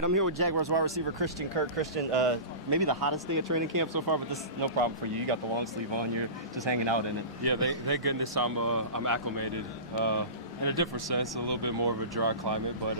right, I'm here with Jaguars wide receiver Kirk. Christian, maybe the hottest day of training camp so far, but this is no problem for you. You got the long sleeve on. You're just hanging out in it. Yeah, thank goodness I'm acclimated. In a different sense, a little bit more of a dry climate, but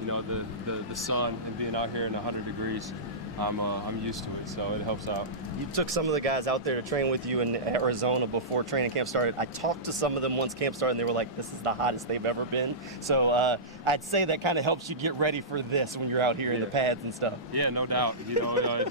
you know, the sun and being out here in 100 degrees, I'm used to it, so it helps out. You took some of the guys out there to train with you in Arizona before training camp started. I talked to some of them once camp started, and they were like, this is the hottest they've ever been. So I'd say that kind of helps you get ready for this when you're out here in the pads and stuff. Yeah, no doubt. You know,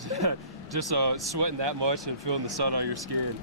just sweating that much and feeling the sun on your skin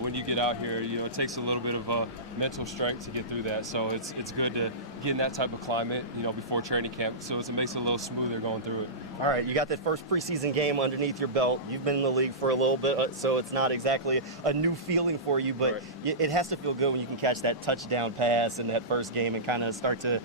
when you get out here, you know, it takes a little bit of mental strength to get through that. So it's good to get in that type of climate, you know, before training camp. So it makes it a little smoother going through it. All right, you got that first preseason game underneath your belt. You've been in the league for a little bit, so it's not exactly a new feeling for you, but right. It has to feel good when you can catch that touchdown pass in that first game and kind of start to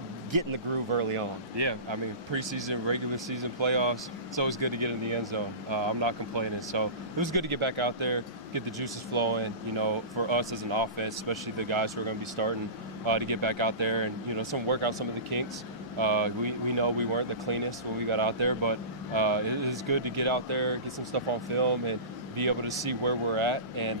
get in the groove early on. Yeah, I mean, preseason, regular season, playoffs, it's always good to get in the end zone. I'm not complaining. So it was good to get back out there, get the juices flowing, you know, for us as an offense, especially the guys who are going to be starting, to get back out there and, you know, work out some of the kinks. We know we weren't the cleanest when we got out there, but it is good to get out there, get some stuff on film, and be able to see where we're at and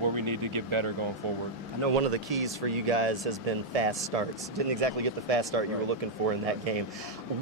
where we need to get better going forward. I know one of the keys for you guys has been fast starts. Didn't exactly get the fast start you were looking for in that game.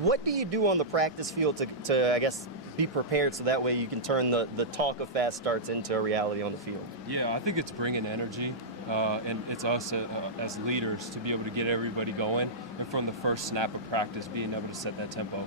What do you do on the practice field to I guess, be prepared so that way you can turn the talk of fast starts into a reality on the field? Yeah, I think it's bringing energy. And it's us as leaders to be able to get everybody going, and from the first snap of practice being able to set that tempo.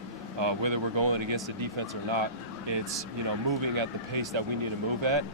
Whether we're going against the defense or not, it's, you know, moving at the pace that we need to move at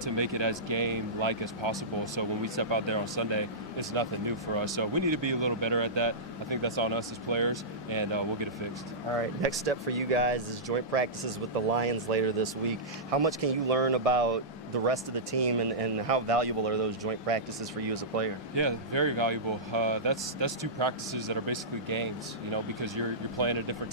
to make it as game-like as possible. So when we step out there on Sunday, it's nothing new for us. So we need to be a little better at that. I think that's on us as players, and we'll get it fixed. All right, next step for you guys is joint practices with the Lions later this week. How much can you learn about the rest of the team, and how valuable are those joint practices for you as a player? Yeah, very valuable. That's two practices that are basically games, you know, because you're playing a different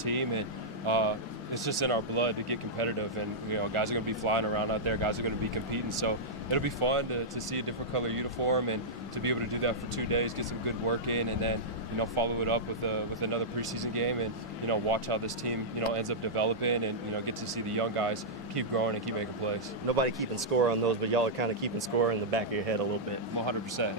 team, and it's just in our blood to get competitive, and, you know, guys are going to be flying around out there, guys are going to be competing, so it'll be fun to see a different color uniform and to be able to do that for 2 days, get some good work in, and then, you know, follow it up with another preseason game, and, you know, watch how this team, you know, ends up developing, and, you know, get to see the young guys keep growing and keep making plays. Nobody keeping score on those, but y'all are kind of keeping score in the back of your head a little bit. 100%.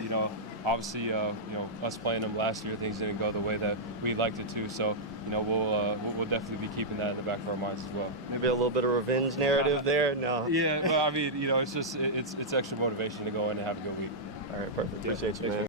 You know, obviously, you know, us playing them last year, things didn't go the way that we liked it to. So, you know, we'll definitely be keeping that in the back of our minds as well. Maybe a little bit of revenge narrative there. No. Yeah, well, I mean, you know, it's just it's extra motivation to go in and have a good week. All right, perfect. Appreciate you, man.